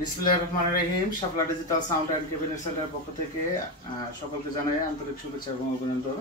বিসমিল্লাহির রহমানির রহিম। শাপলা digital sound and cabinet সেন্টারের পক্ষ থেকে সকলকে জানাই আন্তরিক শুভেচ্ছা এবং অভিনন্দন।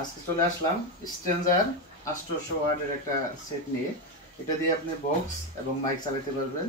আজকে চলে আসলাম স্ট্রেঞ্জার 800 ওয়াটের একটা সেট নিয়ে। এটা দিয়ে আপনি বক্স এবং মাইক চালাতে পারবেন।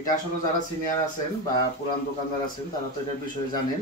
এটা আসলে যারা সিনিয়র আছেন বা পুরান দোকানদার আছেন তারা তো এটার বিষয়ে জানেন।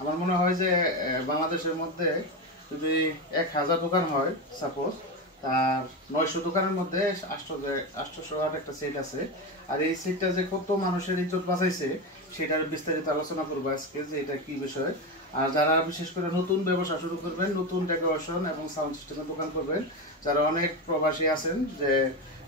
আমার মনে হয় যে বাংলাদেশের মধ্যে যদি 1000 দোকান হয় সাপোজ, আর 900 দোকানের মধ্যে 800 ওয়াট একটা সেট আছে। আর এই সেটটা যে কত মানুষের ইজ্জত বাঁচাইছে সেটার বিস্তারিত আলোচনা করবো আজকে, যে এটা কি বিষয়। আর যারা বিশেষ করে নতুন ব্যবসা শুরু করবেন, নতুন ডেকোরেশন এবং সাউন্ড সিস্টেমের দোকান করবেন, যারা অনেক প্রবাসী আছেন যে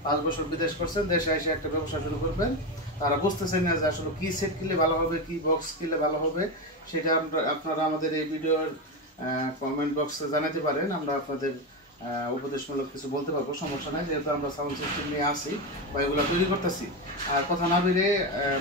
5 বছর বিদেশ করছেন, দেশে এসে একটা ব্যবসা শুরু করবেন, তারা বুঝতেছেন না যে আসলে কি সেট কিনলে ভালো হবে, কি বক্স কিনলে ভালো হবে। সেটা আপনারা আমাদের এই ভিডিওর কমেন্ট বক্সে জানাতে পারেন। আমরা আপনাদের উপদেশমূলক কিছু বলতে পারবো, সমস্যা নাই, যেহেতু আমরা সাউন্ড সিস্টেম নিয়ে আসি বা এগুলো তৈরি করতেছি। আর কথা না বেরিয়ে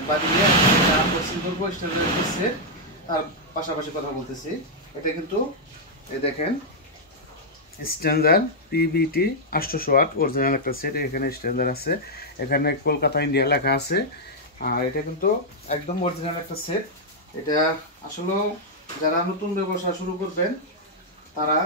বাড়িয়ে করবো স্ট্যান্ডার্ড, তার পাশাপাশি কথা বলতেছি। এটা কিন্তু দেখেন স্ট্যান্ডার্ড পিবিটি 800 ওয়াট অরিজিনাল একটা সেট। এখানে স্ট্যান্ডার্ড আছে, এখানে কলকাতা ইন্ডিয়া লেখা আছে। আর এটা কিন্তু একদম অরিজিনাল একটা সেট। এটা আসলে যারা নতুন ব্যবসা শুরু করবেন তারা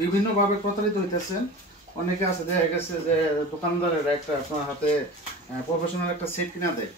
বিভিন্নভাবে প্রতারিত হইতেছেন। অনেকে আছে দেখা গেছে যে দোকানদারেরা একটা আপনার হাতে প্রফেশনাল একটা সেট কিনা দেয়,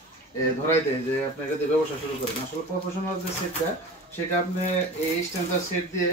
ধরাই দেয় যে আপনি এটা দিয়ে ব্যবসা শুরু করেন। আসলে প্রফেশনাল যে সেটটা সেটা আপনি এই স্ট্যান্ডার্ড সেট দিয়ে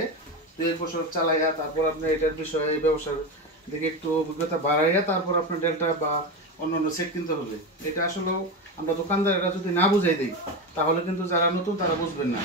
2 বছর চালাইয়া তারপর আপনি এটার বিষয়ে এই ব্যবসার দিকে একটু অভিজ্ঞতা বাড়াইয়া তারপর আপনার ডেল্টা বা অন্যান্য সেট কিনতে হবে। এটা আসলেও আমরা দোকানদারেরা যদি না বুঝাই দিই তাহলে কিন্তু যারা নতুন তারা বুঝবেন না।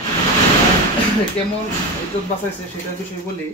কেমন ইজ্জত বাঁচাইছে সেটার বিষয়ে বলি।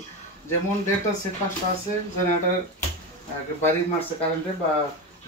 যেমন ডেল্টা সেট 5টা আছে, জেনারেটার বাড়ি মারছে কারেন্টে বা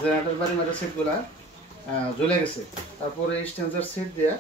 জেনারেটার বাড়ি মারা সেটগুলা জ্বলে গেছে, তারপরে স্ট্যান্ডার সেট দিয়ে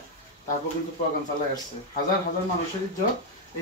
তারপর কিন্তু প্রোগ্রাম চালাই আসছে। হাজার হাজার মানুষের ইজ্জত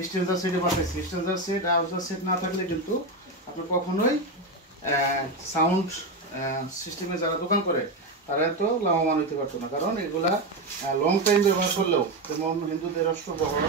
স্ট্যান্ডার সেটে বাঁচাইছে। স্ট্যান্ডার সেট আউটডোর সেট না থাকলে কিন্তু আপনি কখনোই সাউন্ড সিস্টেমে যারা দোকান করে তারা এত লাভবান হইতে পারতো না। কারণ এগুলা লং টাইম ব্যবহার করলেও, যেমন হিন্দুদের অষ্টপ্রহর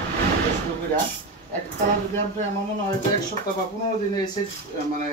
একটা যদি আপনি আমার মনে হয় যে 1 সপ্তাহ বা 15 দিনে এই সেট মানে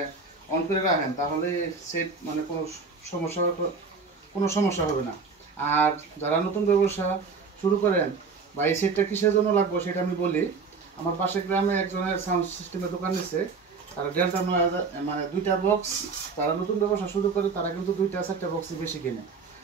অন করে রাখেন তাহলে সেট মানে কোনো সমস্যা হবে না। আর যারা নতুন ব্যবসা শুরু করেন বা এই সেটটা কিসের জন্য লাগবে সেটা আমি বলি। আমার পাশের গ্রামে একজনের সাউন্ড সিস্টেমের দোকান নিচ্ছে, তারা ডেল্টা 9000 মানে 2টা বক্স, তারা নতুন ব্যবসা শুরু করে তারা কিন্তু 2টা-4টা বক্সই বেশি কিনে।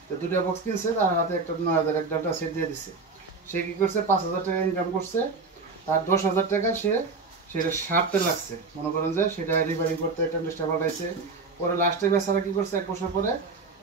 তো 2টা বক্স কিনছে, তার হাতে একটা 9000 এক ডেল্টা সেট দিয়ে দিচ্ছে। সে কী করছে, 5000 টাকা ইনকাম করছে, তার 10,000 টাকা সেটা সারতে লাগছে। মনে করেন যে সেটা রিপেয়ারিং করতে একটা চেষ্টা পাঠাইছে, পরে লাস্টে বেচারা কী করছে, 1 বছর পরে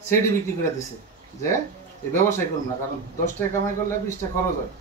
সেটই বিক্রি করে দিছে যে এই ব্যবসায় করুন না, কারণ 10 টাকা কামাই করলে 20 টাকা খরচ হয়।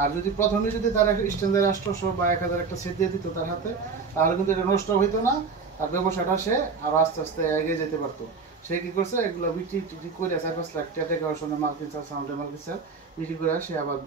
আর যদি প্রথমে যদি তার স্ট্যান্ডার্ড 800 বা 1000 একটা সেট দিয়ে দিত তার হাতে, তাহলে কিন্তু এটা নষ্ট হইতো না, আর ব্যবসাটা সে আরও আস্তে আস্তে এগিয়ে যেতে পারতো। সে কী করছে, এগুলো বিক্রি করে 4-5 লাখ টাকা সঙ্গে মাল কিনছে, সাউন্ডের মাল কিনছে, বিক্রি করে সে আবার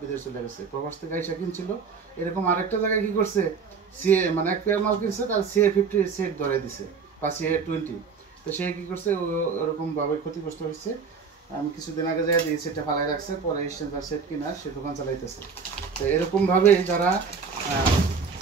বিদেশ চলে গেছে। প্রবাস থেকে এসে কিনছিল। এরকম আরেকটা জায়গায় কী করছে, সিএ মানে 1 পেয়ার মাল কিনছে, তার CA50 সেট ধরে দিছে বা CA20। তো সে কী করছে, ওরকমভাবে ক্ষতিগ্রস্ত হয়েছে। আমি কিছুদিন আগে যাই এই সেটটা ফালাই রাখছে, পরে স্ট্যান্ডার্ড সেট কিনা সে দোকান চালাইতেছে। তো এরকমভাবে যারা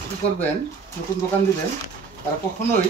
কী করবেন, নতুন দোকান দিবেন, তারা কখনোই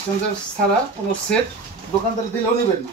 স্ট্যান্ডার্ড ছাড়া কোনো সেট দোকানদার দিলেও নেবেন না।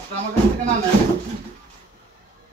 আপনারা আমার কাছ থেকে না নেন,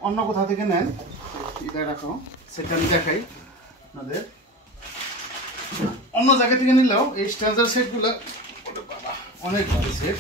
অন্য কোথা থেকে নেন। এটা রাখো, সেটা আমি দেখাই আপনাদের। অন্য জায়গা থেকে নিলেও এই স্ট্যান্ডার্ড সেটগুলো অনেক ভালো সেট,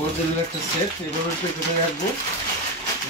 অরিজিনাল একটা সেট। এইভাবে পেতে রাখবো।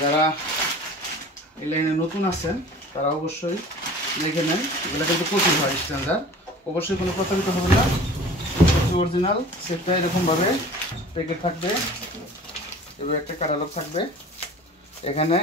যারা এই লাইনে নতুন আছেন তারা অবশ্যই লিখে নেন, এগুলো কিন্তু প্রচুর হয় স্ট্যান্ডার্ড, অবশ্যই কোনো প্রতারিত হবে না। অরিজিনাল সেটটা এরকমভাবে প্যাকেট থাকবে, এবার একটা ক্যাটালগ থাকবে, এখানে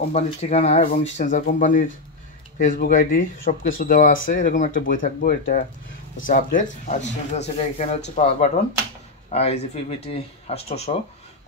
কোম্পানির ঠিকানা এবং স্ট্যান্ডার্ড কোম্পানির ফেসবুক আইডি সব কিছু দেওয়া আছে। এরকম একটা বই থাকবো, এটা হচ্ছে আপডেট। আর সেটা এখানে হচ্ছে পাওয়ার বাটন, আর এই যে পিবিটি 800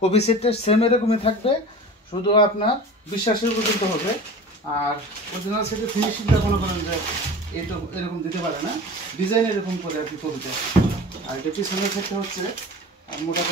কপি সেটটা সেম এরকমই থাকবে, শুধু আপনার বিশ্বাসের উপর দিতে হবে। আর অরিজিনাল সেটের ফিনিশিংটা মনে করেন যে এইটা এরকম দিতে পারে না, ডিজাইন এরকম করে আর কি কবিতা। আর এটা পিছনের সেটটা হচ্ছে মোটা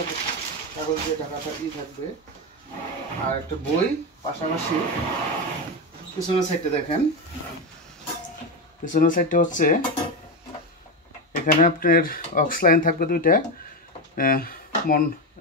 কাগজ দিয়ে টাকাটা থাকবে, আর একটা বই পাশাপাশি। পিছনের সাইডটা দেখেন, পিছনের সাইডটা হচ্ছে এখানে আপনার অক্স লাইন থাকবে 2টা,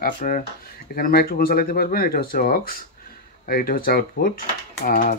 আপনার এখানে মাইক্রোফোন চালাতে পারবেন, এটা হচ্ছে অক্স আর এটা হচ্ছে আউটপুট। আর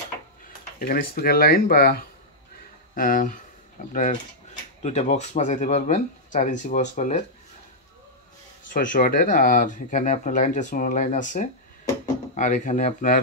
এখানে স্পিকার লাইন বা আপনার দুইটা বক্স বাজাইতে পারবেন, 4 ইঞ্চি বক্স কলের 600 ওয়াটের। আর এখানে আপনার লাইন ট্রান্সফরমার লাইন আছে, আর এখানে আপনার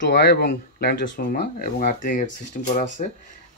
টোয়া এবং লাইন ট্রান্সফরমার এবং আর্থিং এর সিস্টেম করা আছে।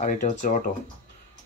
আর এটা হচ্ছে অটো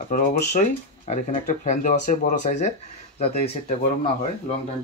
আপনারা অবশ্যই। আর এখানে একটা ফ্যান দেওয়া আছে বড় সাইজের, যাতে এই সেটটা গরম না হয়, লং টাইম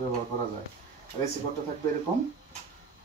ব্যবহার করা যায়। আর এসি কোডটা থাকবে এরকম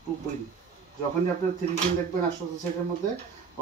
2 পিন। যখনই আপনি 3 পিন দেখবেন আষ্টশো সেটের মধ্যে,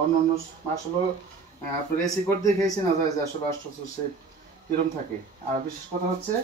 অন্য আসলে আপনার এসি কোড দেখেছি না যায় যে আসলে আষ্টশো সেট কিরম থাকে। আর বিশেষ কথা হচ্ছে,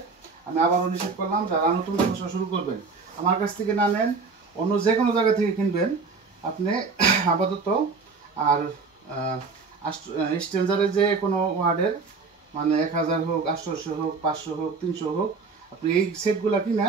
আমি আবারও নিষেধ করলাম, যারা নতুন ব্যবসা শুরু করবেন আমার কাছ থেকে না নেন, অন্য যে কোনো জায়গা থেকে কিনবেন আপনি আপাতত। আর স্ট্রেঞ্জারের যে কোনো ওয়ার্ডের মানে 1000 হোক, 800 হোক, 500 হোক, 300 হোক, আপনি এই সেটগুলো কিনা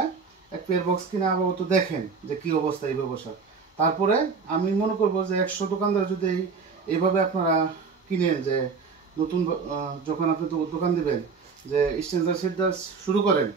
এক পেয়ার বক্স কিনা আপাতত দেখেন যে কী অবস্থা এই ব্যবসা। তারপরে আমি মনে করবো যে 100 দোকানদার যদি এইভাবে আপনারা কিনেন, যে নতুন যখন আপনি দোকান দিবেন যে স্ট্রেঞ্জার সেট শুরু করেন,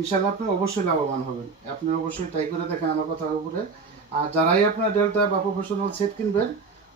ইনশাল্লাহ আপনি অবশ্যই লাভবান হবেন। আপনি অবশ্যই ট্রাই করে দেখেন আমার কথার উপরে। আর যারাই আপনার ডেল্টা বা প্রফেশনাল সেট কিনবেন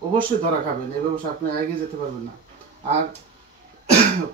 অবশ্যই ধরা খাবেন, এই ব্যবসা আপনি এগিয়ে যেতে পারবেন না। আর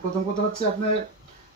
প্রথম কথা হচ্ছে, আপনার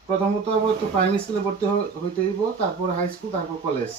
প্রথমত আবার তো প্রাইমারি স্কুলে ভর্তি হইতে হইব, তারপর হাই স্কুল, তারপর কলেজ।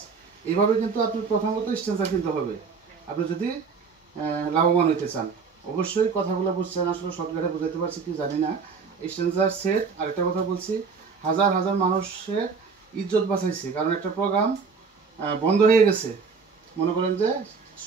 এইভাবে কিন্তু আপনি প্রথমত স্ট্রেঞ্জার কিনতে হবে আপনি যদি লাভবান হইতে চান। অবশ্যই কথাগুলো বুঝছেন, আসলে সব জায়গায় বুঝাইতে পারছি কি জানি না। স্ট্রেঞ্জার সেট আরেকটা কথা বলছি, হাজার হাজার মানুষের ইজ্জত বাঁচাইছে, কারণ একটা প্রোগ্রাম বন্ধ হয়ে গেছে, মনে করেন যে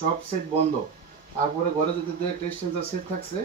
সব সেট বন্ধ, তারপরে ঘরে যদি 2-1 স্ট্রেঞ্জার সেট থাকছে,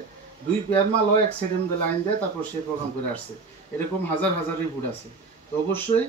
2 পেয়ার মাল হয়, এক সেটের মধ্যে লাইন দেয়, তারপর সে প্রোগ্রাম করে আসছে। এরকম হাজার হাজার রিপোর্ট আছে। তো অবশ্যই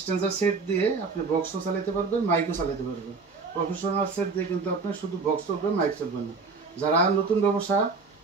স্ট্রেঞ্জার সেট দিয়ে আপনি বক্সও চালাতে পারবেন, মাইকও চালাতে পারবেন। প্রফেশনাল সেট দিয়ে কিন্তু আপনি শুধু বক্স চলবেন, মাইক চলবেন না। যারা নতুন ব্যবসা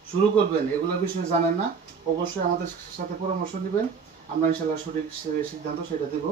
শুরু করবেন, এগুলো বিষয়ে জানেন না, অবশ্যই আমাদের সাথে পরামর্শ নেবেন, আমরা ইনশাল্লাহ সঠিক সিদ্ধান্ত সেটা দেব।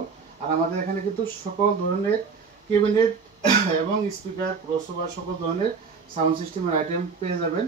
আর আমাদের এখানে কিন্তু সকল ধরনের ক্যাবিনেট এবং স্পিকার, ক্রসওভার, সকল ধরনের সাউন্ড সিস্টেমের আইটেম পেয়ে যাবেন,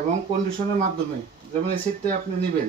এবং কন্ডিশনের মাধ্যমে। যেমন এই সেটটা আপনি নেবেন,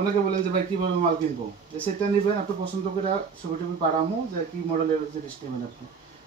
অনেকে বলেন যে ভাই কীভাবে মাল কিনবো, যে সেটটা নেবেন আপনি পছন্দ করে ছবি টবি পাঠামো যে কী মডেলের জিনিস নেবেন আপনি,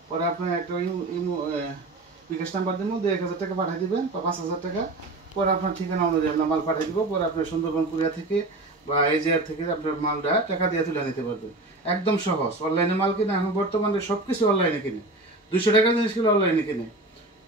পরে আপনি একটা বিকাশ নাম্বার দেবো, 1000 টাকা পাঠিয়ে দেবেন বা 5000 টাকা, পরে আপনার ঠিকানা অনুযায়ী আপনার মাল পাঠিয়ে দিব। পরে আপনার সুন্দরবন কুরিয়া থেকে বা এজিআর থেকে আপনার মালটা টাকা দিয়ে তুলে নিতে পারবেন। একদম সহজ। অনলাইনে মাল কিনে এখন বর্তমানে সব কিছু অনলাইনে কিনে, 200 টাকার জিনিসগুলো অনলাইনে কিনে,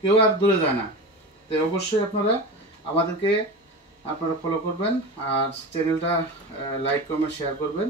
কেউ আর দূরে যায় না। তো অবশ্যই আপনারা আমাদেরকে ফলো করবেন, আর চ্যানেলটা লাইক, কমেন্ট, শেয়ার করবেন।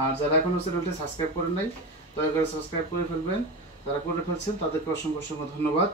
আর যারা এখনও চ্যানেলটি সাবস্ক্রাইব করেন নাই, দয়া করে সাবস্ক্রাইব করে ফেলবেন। যারা করে ফেলছেন তাদেরকে অসংখ্য অসংখ্য ধন্যবাদ।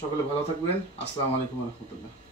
সকলে ভালো থাকবেন। আসসালামু আলাইকুম রহমতুল্লাহ।